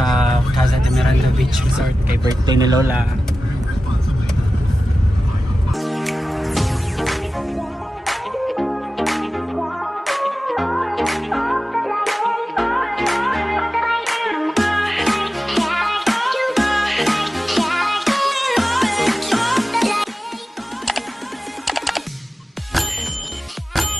sa Casa de Miranda Beach Resort kay birthday ni Lola.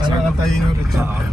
Parang tayo yung Richard.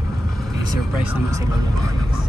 I-surprise naman si Lola guys.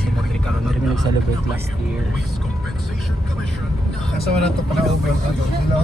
Sila Tricaro na rin nag-celebrate last year. Nasa wala ito pala over. Hello?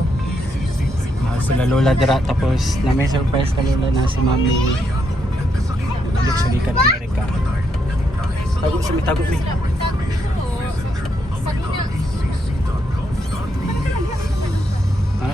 Sila Lola dira, tapos na may surprise ka Lola na si Mami balik sa Likat Amerika. Tago sa may tago mi.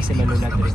Sila Lola dira.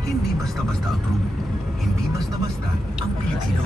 Hindi basta-basta approve. Hindi basta-basta ang Pilipino.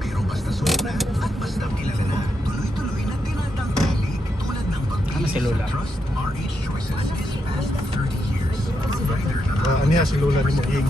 Pero basta sobra at basta kilala na. Tuloy-tuloy na tinatangkilik tulad ng Ano si Lola? Trust RH Choices this past 30 years. Rider na Ano yan si Lola ni Mohing?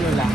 Lola?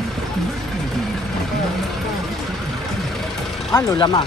Lola ma?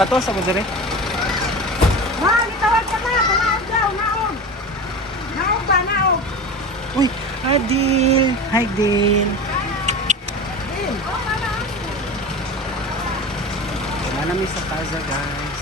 Patos ako dire? Tawag ka na, kanaog daw, naog. Naog ba, naog? Uy, Adil! Hi Dil! Nanami sa Plaza guys.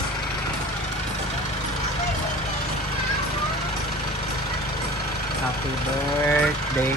Happy birthday!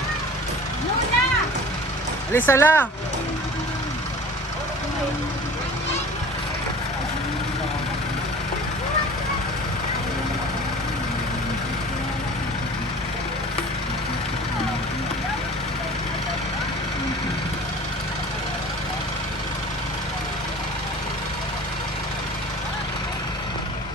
Luna! Alisala!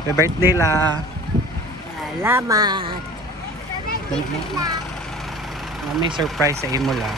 Happy birthday la! Salamat! May surprise sa imo la.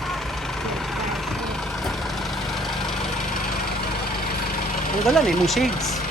Ang gala na imong shades.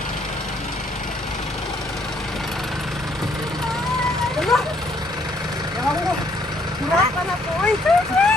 Mura ka na po, eh.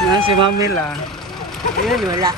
Yan si Mami la. Ayun, wala.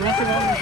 Yan si Mami.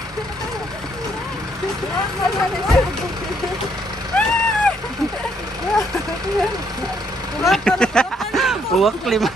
Uwak lima.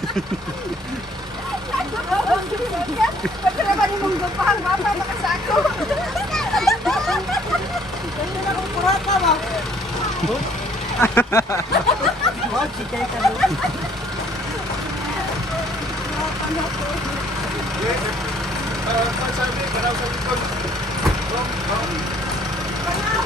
Pwede naman yung gupang, mapa, makasako. Pwede na kong pura ka, ma. Oh, chikay ka doon.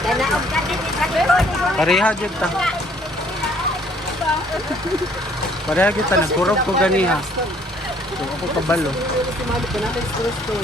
Kanaog ka din, Pareha jud ta. Pareha jud ta nagkurog ko ganiha. So ako kabalo. Sumali ko na kay Kristo.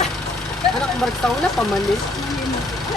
Anak ko maragtaw na pamalis.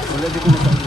Wala di ko na tayo.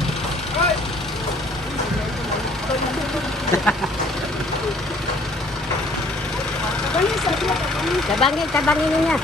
Tabangin niya.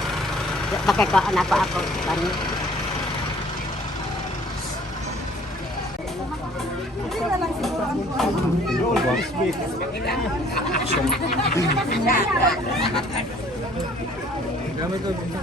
Bakit ko anak ako. Tabangin.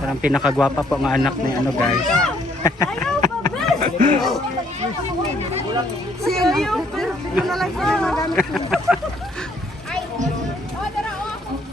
Parang pinakagwapa po ang anak ni ano guys.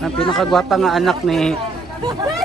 Ang pinakagwapa nga anak ni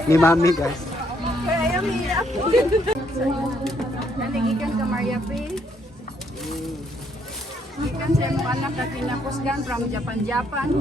Mami guys. Naligikan ka Maria P. Ikan sa mga anak na pinapusgan from Japan.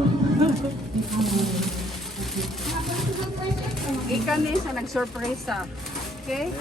Ikan ni sa nagsurpresa. Okay?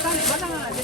Kani, bata nga dali.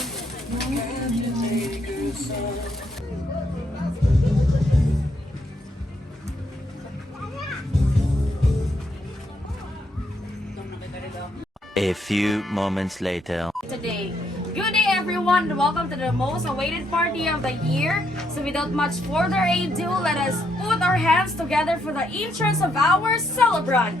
A few moments later. Today. Good day everyone and welcome to the most awaited party of the year. So without much further ado, let us put our hands together for the entrance of our celebrant.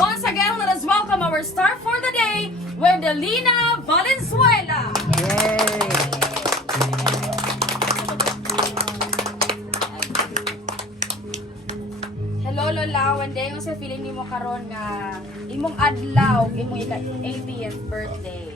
Once again, let us welcome our star for the day, Wendelina Valenzuela. Hello Lola, one day sa feeling nimo karon nga imong adlaw imong 80th birthday.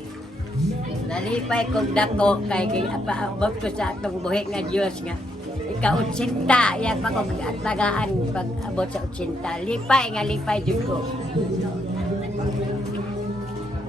Nalipay kong dako kay apaabot ko sa atong buhi nga Diyos nga. Ika-80, yan pa kong tagaan pag abot sa 80. Lipay dyan ko.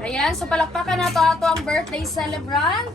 Ayan, so palakpakan na to ato ang birthday celebrant.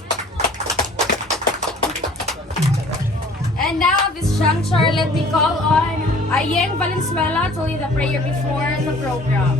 And now, at this juncture, let me call on Ayeng Valenzuela to lead the prayer before the program.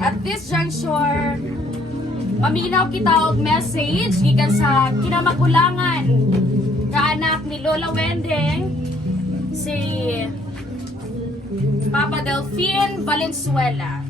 At this juncture, maminaw kita og message gikan sa kinamagulangan nga anak ni Lola Wendeng, si Papa Delphine Valenzuela.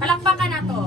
Palakpakan na to.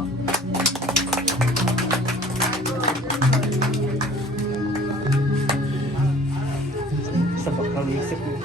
Sa pagkamisip mo.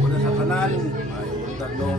Una sa tanan, may untag no,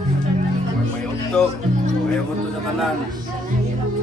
may unto sa tanan.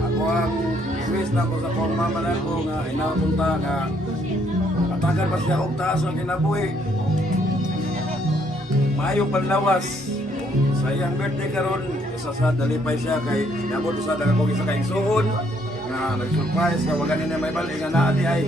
Ako ang wish na ko sa kong mama na ko nga inapunta nga katagan pa siya og taas ang kinabuhi. Maayong panlawas. Sa iyang birthday karon, isa sa dalipay siya kay nabot sa daga kong isa kay suhon nga nag-surprise nga wag na may balik nga naa di ay.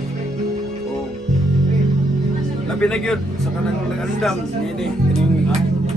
Labi na gyud sa kanang nag-andam kining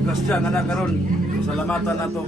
grasya nga na karon. Salamatan nato.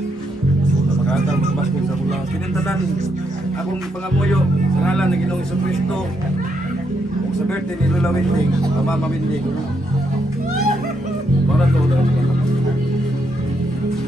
Sa pagkatang basket sa mula kinintanan akong pangamuyo sa ngalan ng Ginoong Jesucristo. Ug sa birthday ni Lola Wendeng, Mama Wendeng. Para to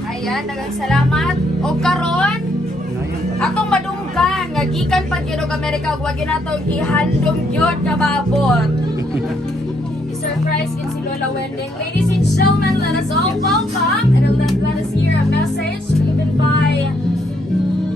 Ayan, daghang salamat. O karon, atong madunggan nga gikan pa gyud og Amerika ug wagi nato ihandom gyud ka maabot. I-surprise yun si Lola Wendeng. Ladies and gentlemen, let us all welcome and let us hear a message given by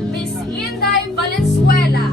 Miss Inday Valenzuela.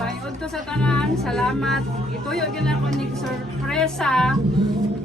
Bayod to sa tanan, salamat. Ituyo gyud ako ning sorpresa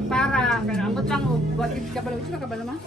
para kanamot lang og wag gid kabalo. Sino kabalo ma?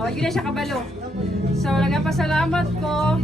Wag gid siya kabalo. So nagapasalamat ko.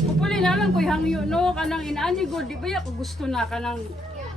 Kupuli na lang ko'y hangyo no kanang inaani god di ba ako gusto na kanang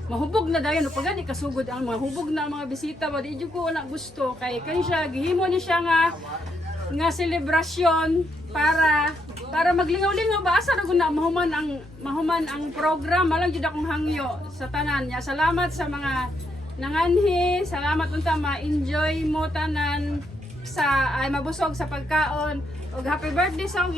mahubog na dayon pag ani kasugod ang mahubog na ang mga bisita ba di jud ko na gusto kay siya gihimo ni siya nga selebrasyon para maglingaw-lingaw ba asa ra gud na mahuman ang program malang jud akong hangyo sa tanan nya salamat sa mga nanganhi salamat unta ma-enjoy mo tanan sa ay mabusog sa pagkaon ug happy birthday sa akong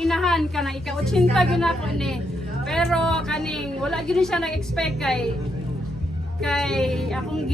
inahan kanang ika-80 gyud ako ni pero kaning wala gyud siya nag-expect kay akong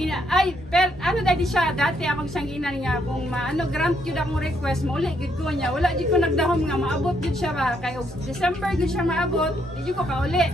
ano dati siya dati akong siyang inan nga kung maano grant gyud akong request mauli gyud ko niya wala gyud ko nagdahom nga maabot gyud siya ba kay December gyud siya maabot di gyud ko kauli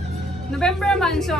November man so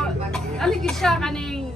ali gyud siya kaning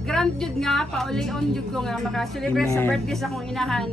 grant jud nga pauli-on jud ko nga maka-celebrate sa birthday sa akong inahan.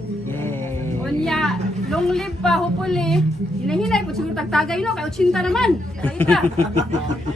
Unya, long live pa hopefully. Hinahinay ko siguro tagtagay no kay 80 naman. Kaita.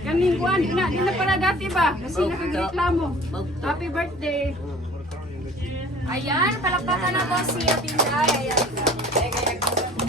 Kaning kuan di na para dati ba kasi nakareklamo. Happy birthday. Ayan, palakpakan na to si Atinday. Ayan.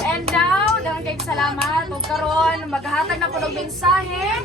And now, daghang kayong salamat. Ug karon maghahatag na po ng mensahe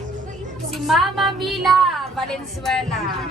si Mama Mila Valenzuela.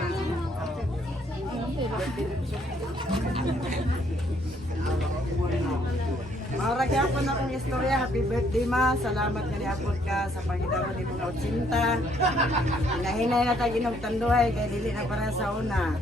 Maragya po na akong istorya. Happy birthday ma. Salamat nga niapod ka sa pangidaro ni mga 80. Hinahinay na tayo ginugtanduhay kaya dili na para sa una.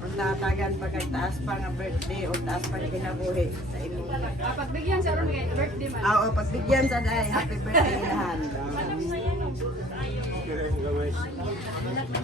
Kung tatagan pagkagtaas pa nga birthday o taas pa nga kinabuhi sa imo. Pagbigyan sa ron kay birthday man. Oo, pagbigyan sa day. Happy birthday inahan.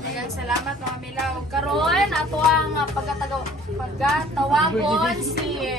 Ayan, salamat mga Mila. Ug karon ato ang pagkatawagon si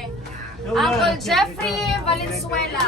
Uncle Jeffrey Valenzuela.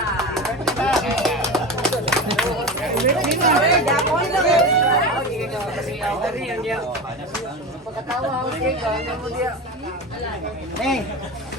Hey,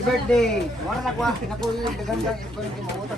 birthday. Wala na kwa. Nakuha gaganda ko ni mabuto.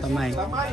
Tamay.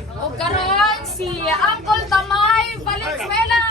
Ug karon si Uncle Tamay Valenzuela.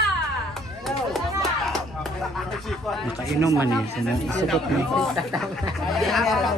Nakainom man eh. Isubot na.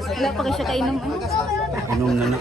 Wala pa kayo siya kainom. Inom na na.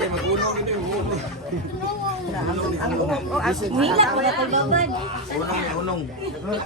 Wala ko na kagawad. Unong.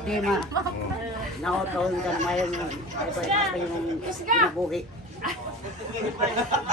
Di ma. Nakotawin ka ngayon yung nabuhi.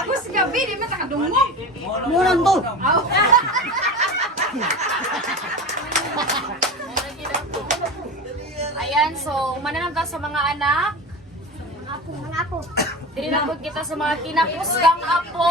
Kus gabi, di man takadungog. Murang to! Ayan, so mananam ka sa mga anak. Mga apo. Dinilabot kita sa mga kinakusgang apo.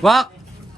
Wak!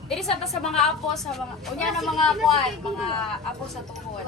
Diri sa ta sa mga apo sa mga unya na mga kuan, mga apo sa tuhod.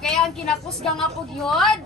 Okay, ang kinakusgang apo gyud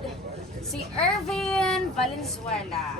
si Irvin Valenzuela.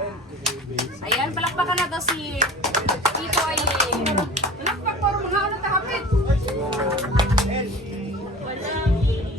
Ayan, palakpakan na to si Tito ay. Palakpak para mga ano ta hapit.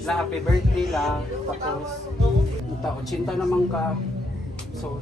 La, happy birthday la. Tapos, ta 80 naman ka. So,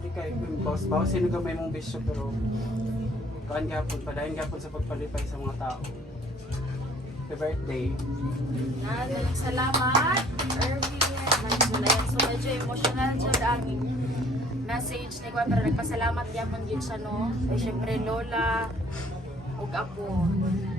di kay bawas sino ka may mong bisyo pero kaan gapon, padayon gapon sa pagpalipay sa mga tao. Happy birthday. Salamat, Irvin Valenzuela. Yan, so medyo emotional dyan ang message ni Kuya, pero nagpasalamat yapon yun siya, no? Ay, syempre, Lola, ug apo.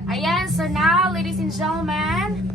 Ayan, so now, ladies and gentlemen,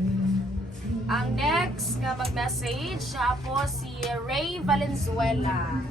ang next nga mag-message, siya po si Ray Valenzuela.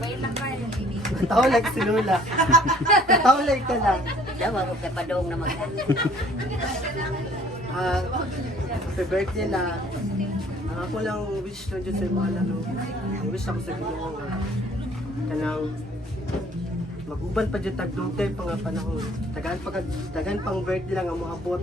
Wait lang kayo. Tawag si Lula. Tawag ka lang. Dawa ko kay padong na mga. Happy birthday na. Ako lang wish na dyan sa mga lalo. Wish ako sa Ginoo nga kanang mag-uban pa dyan tagdugay pa nga panahon. Tagan pang birthday lang ang moabot.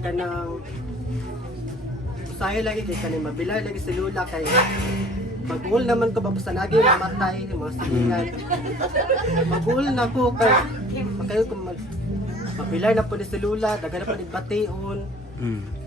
Kanang usahay lagi kay kanang mabilay lagi si Lula kay mag-uul naman ko basta lagi mamatay mga silingan. Mag-uul na ko kay makayo ko mabilay na po ni si Lula, dagan na po ni Bation.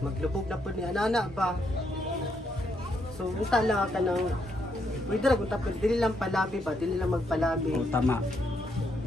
Maglubog na po ni Anana ba. So unta lang ka nang pwede ra kung tapos dili lang palabi ba, dili lang magpalabi. O, tama.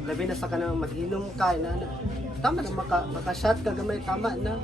Labi na sa kanang mag-inom ka na. Tama na maka-shot ka gamay tama na.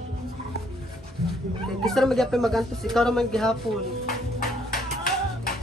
Gusto na magyapay magantos ikaw naman gihapon.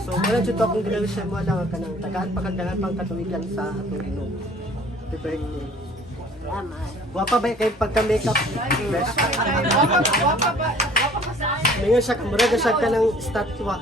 So wala jud akong ginawi siya mo lang kanang tagaan pang katuigan sa atong inom. Happy birthday. Salamat. Guwapa ba kay pagka-makeup? Best. Ngayon siya, muraga siya ka ng statwa.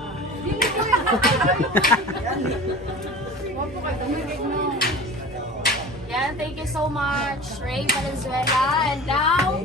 Yan, thank you so much, Ray Valenzuela. And now,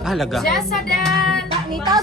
Halaga. Jessadel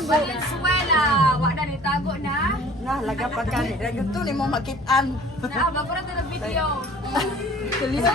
Valenzuela. Wa na nitago na. Na, laga pa ka ni. Gusto ni mo makitaan. Na, mapura na video.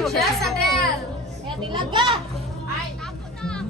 Jessadel. Tilaga. Ay, tago na.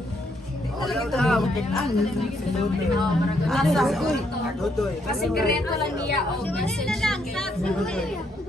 Ito mo makitaan. Oh, maragod. Agodoy. Kasi kareto lang niya o message.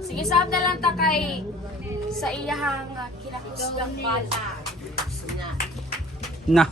Sige, saab na lang ta kay sa iyahang kinakusgang bata. Na.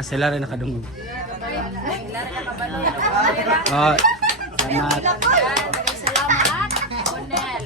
Sila rin nakadungog. Oh, salamat. Salamat, Onel.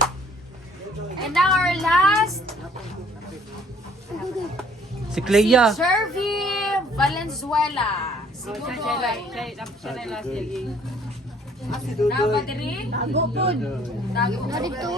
And now our last, Si Clea. Jervy Valenzuela. Si Dudoy. Napa diri? Tago po. Tago na dito.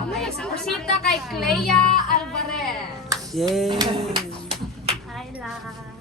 Okay, sa kusita kay Clea Alvarez. Yay! Hi La.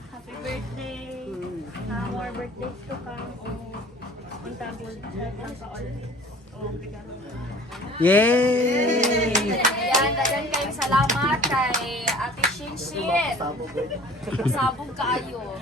Happy birthday. More birthdays to come. On tagol. Yay! Ayan, dagan kayong salamat kay Ate Shinshin. Sabog kaayo.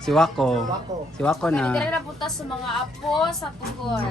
Si Wako. Si Wako Pero na. dili na punta sa mga apo sa tugol.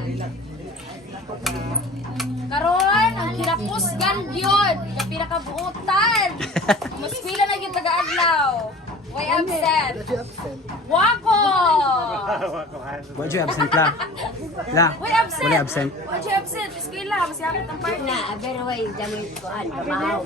Karon, ang kinakusgan gyud, yung pinakabuutan. Mas pila na gyud taga-adlaw. Why absent? Wako! Why you absent la? La. Why absent? Wala absent. Why you absent? Iskila, mas yakit ang party. Na, pero way dami ko an kamahaw.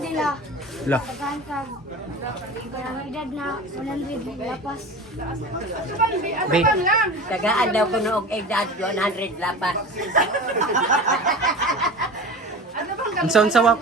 La. edad na 100 lapas. Be, Tagaan daw ko noong edad 100 lapas.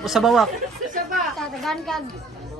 sa bawak. Tatagan ka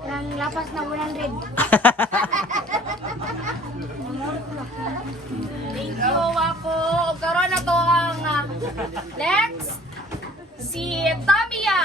ng lapas na 100. Thank you, Wapo. Karoon na to ang next, si Tamia.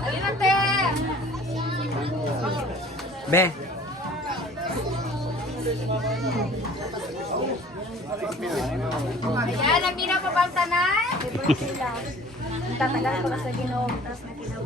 Alin natin. Be, Ayan, ang pinapabantanan. Tatagal ko sa Ginoo, tapos nakinaw.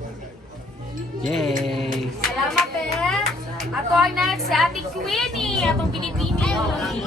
yay! Salamat eh. Ako ang next, si Ate Queenie. Atong Pilipini. Happy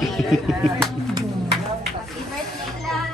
birthday lang.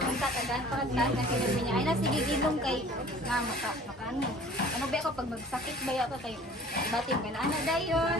Ang tatagan pa kagdan na kinabi niya. Ay na, sige ginong kay nga makaano. Ano ba ako pag magsakit ba ako kay batim ka na ana dayon.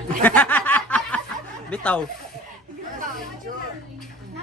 Bitaw.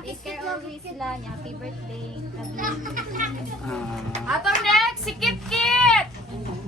Take care always lang. Happy birthday. Ah, Atong next, si Kit Kit.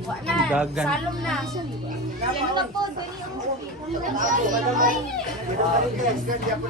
Wa na, Gagan. salom na. Yan lang po,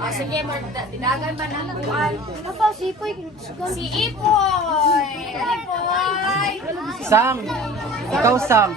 sige, dinagan ba ng buwan? Ano po, si Ipoy? Si Ipoy! Ipoy! Sam! Ikaw, Sam!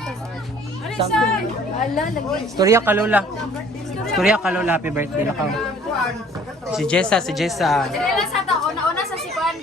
Sam. Storya ka, Lola. Storya ka, Lola. Happy birthday. Nakaw. Si Jessa. Direla sa to, una-una sa si Juan.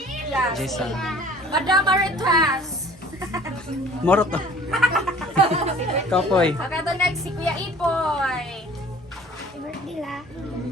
Jessa. Madam Maritas. Moro to. Ikaw, Poy. Okay, to next, si Kuya Ipoy.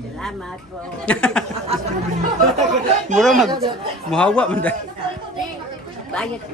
Salamat po. Muro muhawa man dahil. Bayad ko.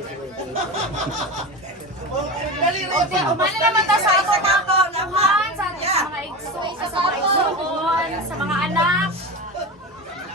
Okay, umali naman ta sa ato mga kaunahan, sa mga igsoy, sa mga igsoon, sa mga anak.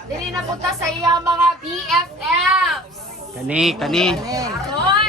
Dili na punta sa iyang mga BFFs. Kani. Aron!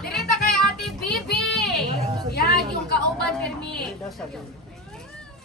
Dili ta kay Ate Bibi. Yan yung kauban pirmi.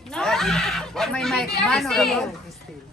No? May mic man o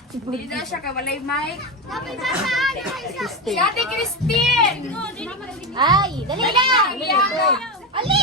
Hindi na siya kay walay mic. Si Ate Christine. Ay, dali na. Ali.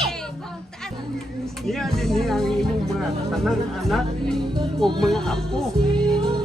Niya din niya ang inyong mga tanang anak o mga apo.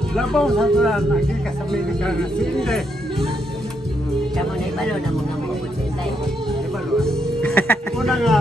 Labaw sa sila nakika sa Amerika nga sinde. Kamu na ibalo na mga mabot sa tayo. Di ba Luan? Una nga,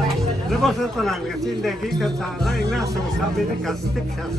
labaw sa tanang nga sinde, gikan sa laing naso sa Amerika sa Texas.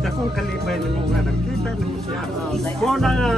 Dakong kalibay ni mo nga nakita ni mo siya. Una nga,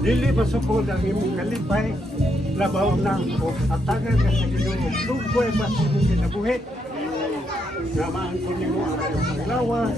dili masukod ang imong kalipay, labaw na o atagan ka sa Ginoo. Lugboy ba sa imong kinabuhi? Gamaan ko ni mo ang iyong panglawas.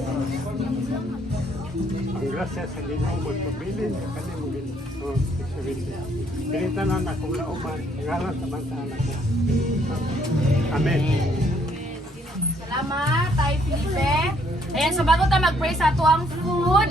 Ang grasya sa Ginoo magpabilin sa kanimong Ginoo. Pinitanan akong lauman, ngalan sa banta anak ko. Amen. Salamat, Tay Felipe. Ayan, so bago ta mag-pray sa ato ang food,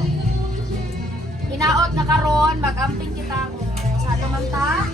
hinaot na karon, mag-amping kita kung sa ato man ta.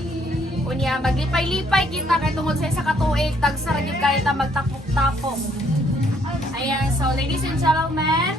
Unya, maglipay-lipay kita kay tungod sa isa katuig, tagsaragib kaya ta magtapok-tapok. Ayan, so ladies and gentlemen,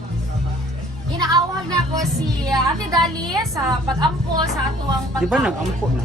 inaawag na ko si Ate Dali sa pag-ampo sa ato ang Di ba nag-ampo na?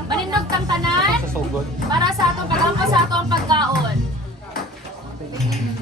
Maninog tang tanan Sa sugod. para sa atong pag-ampo sa ato ang pagkaon.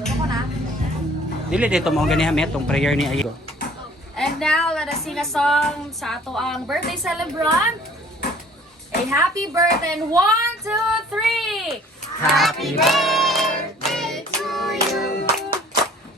Ako na. Dili dito mo ganihan may itong prayer ni Ayo. And now, let us sing a song sa ato ang birthday celebrant. A happy birthday. 1, 2, 3. Happy birthday to you.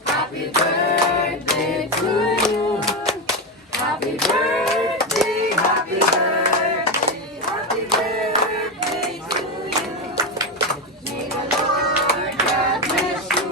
Happy birthday to you. Happy birthday, happy birthday, happy birthday to you. May the Lord God bless you.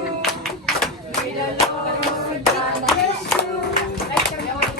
May the Lord God bless you. May the Lord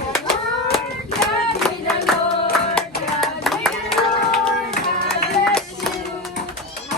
God, may the Lord God, may the Lord God bless you.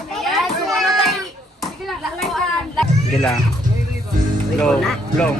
Ayan, so ano tayo? Sige lang, lakuan. Gila. Long.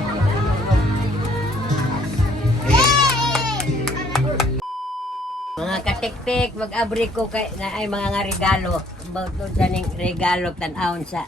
Mga katiktik, mag-abri ko kay na ay mga nga regalo. About to sa ning regalo tan-awon sa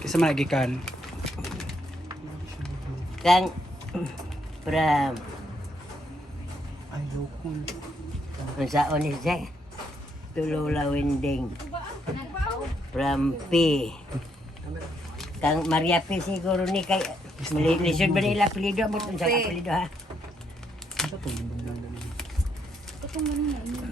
Kisa man nagikan. kang from Ay, lokon. ang sa Onise Tulula Winding From P. Kang Maria P siguro ni kay lisod ba nila apelido mo sa apelido ha?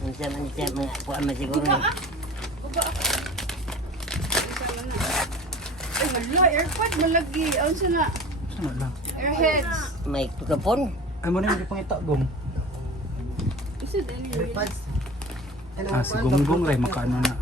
Unsa man siya mga kuan man siguro ni. Ay, maglo, airpod, malagi. Ano siya na? Ano lang? Airheads. May kapon. Ay mo na yung pangita gong. Isa din yun. Ah, si gonggong ray makaano na.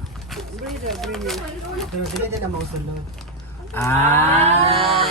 Ah.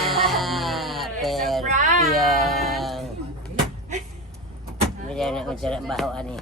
Perpiyang. Mira na kung sarap baho ani.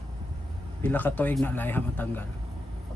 Pila ka tuig na lahi matanggal.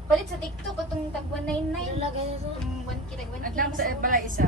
Palit sa TikTok itong tag 199. Itong 1K, tag 1K. At lang sa balay isa.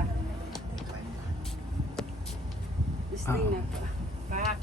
Listing na pa. Back.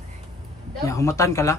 Ya humatan ka la.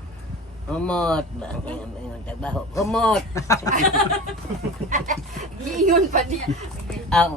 Humot ba? Ang tagbaho. Humot. Giingon pa niya. Aw.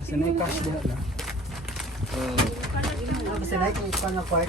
Sa na cash diha la.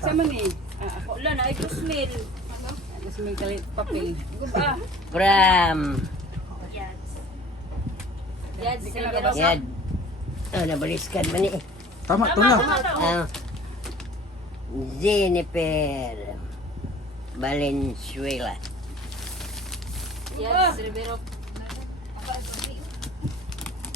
Sama ni. Ako lang na ito smell. Mas may kalit papel. Guba. From. Yes, Yan. Oh, nabaliskan man ni. Tama to la. Jennifer Valenzuela. Yes, Rivero.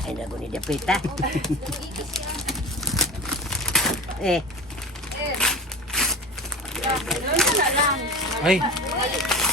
Ay, nago ni Dapita. Eh, Ano na lang. Ay.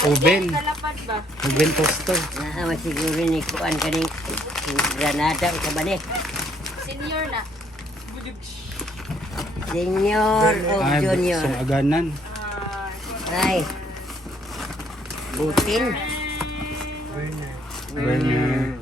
Oven. Kalapad ba? Oven toaster. naaman siguro ni Kuan kaning Granada o sa bali. Senior na. Senior o Ay, junior. song aganan. Ay. Butin. Werner.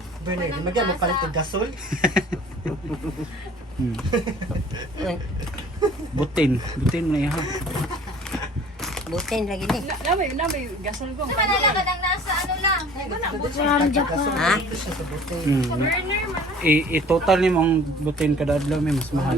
Butin. Butin mo na iha. Butin lagi ni. Namay gasol ko. Manala ka nang nasa ano lang. Ha? I-total ni mong butin kada adlaw may mas mahal.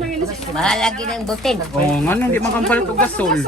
Mahal lagi ng butin. Oh, ngano di makampalit og gasol.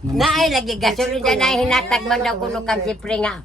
Naay lagi gasol dyan na hinatag man daw kuno kang sipre nga.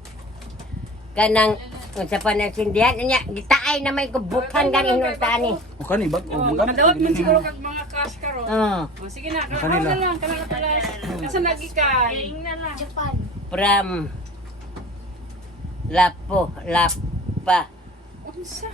Kanang sa panagsindihan niya gitaay na may kubukan kan inuntaan ni. O kani bag o magamit Madawat man og siguro ganun. kag mga cash karo. Oh. O sige na, Kanila. na lang, kanang katalas. Kasi lagi ka. Na lang. Japan. From Lapa. Unsa?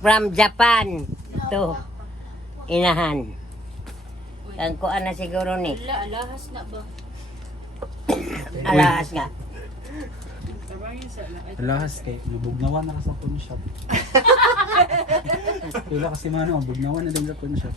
From Japan to Inahan. Ang kuan na siguro ni. Alahas na ba? Alas nga. Tabangin sa Alahas kay nabugnawan na ka sa pawn shop. Pila kasi mano nabugnawan na din sa pawn shop.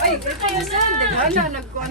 Ay, kaya sa dagana nagkuan.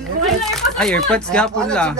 Ay, AirPods gapon la.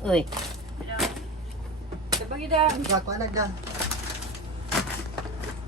Uy, Tabangin da.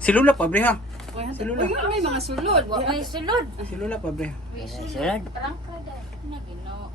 Silula pa bre ha. Uy, may mga sulod. Wa may sulod. Silula pa bre. sunod. Parang kada. Na Ginoo.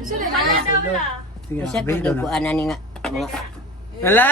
Sulod. Sige Kasi na, bre daw kung na. kuan na ni nga. Mga Ala!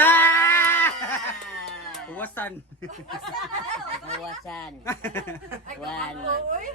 Uwasan. bawasan. 1,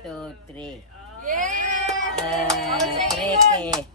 2, 3. Yay! Treke.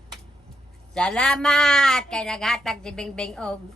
Salamat kay naghatag si Bingbing og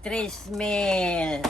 3,000.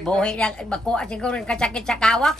Buhi lang bakuha siguro ng kasakit sa kawak.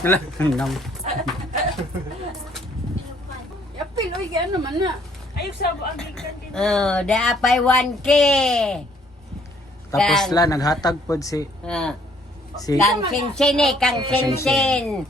Ala, nang. Yapil, uy, gano'n naman na. Oh, daapay 1K. Tapos Kan. la naghatag pod si Kang Sinsin eh, Kang Sinsin.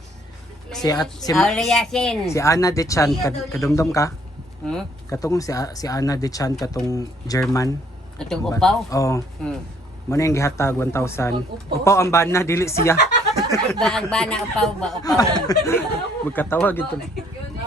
si Auliasin. si Ana de Chan kadumdum ka. Hmm? Katong si Ana de Chan katong German. Itong upaw. Oh, Hmm. mo na yung gihatag 1,000. Upaw ang bana dili siya. Ba ang bana upaw ba upaw. Magkatawag ito.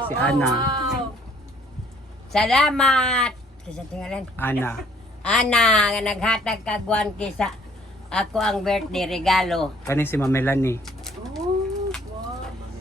Si Ana. Salamat. Kasi tingalan. Ana. Ana, nga naghatag kag 1K sa ako ang birthday regalo. Kani si Ma'am Melanie.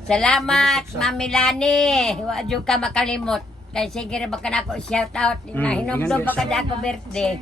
Salamat, Mami Lani. Wa jud ka makalimot. Kay sige ra baka na ako shout out. Na hinumdum ingat, baka na ako birthday.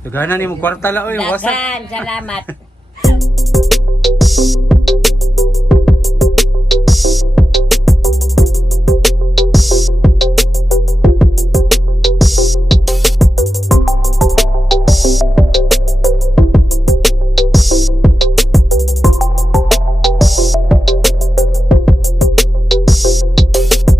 Daghanan ni mo kwarta la oy, wasa. Dagan, salamat.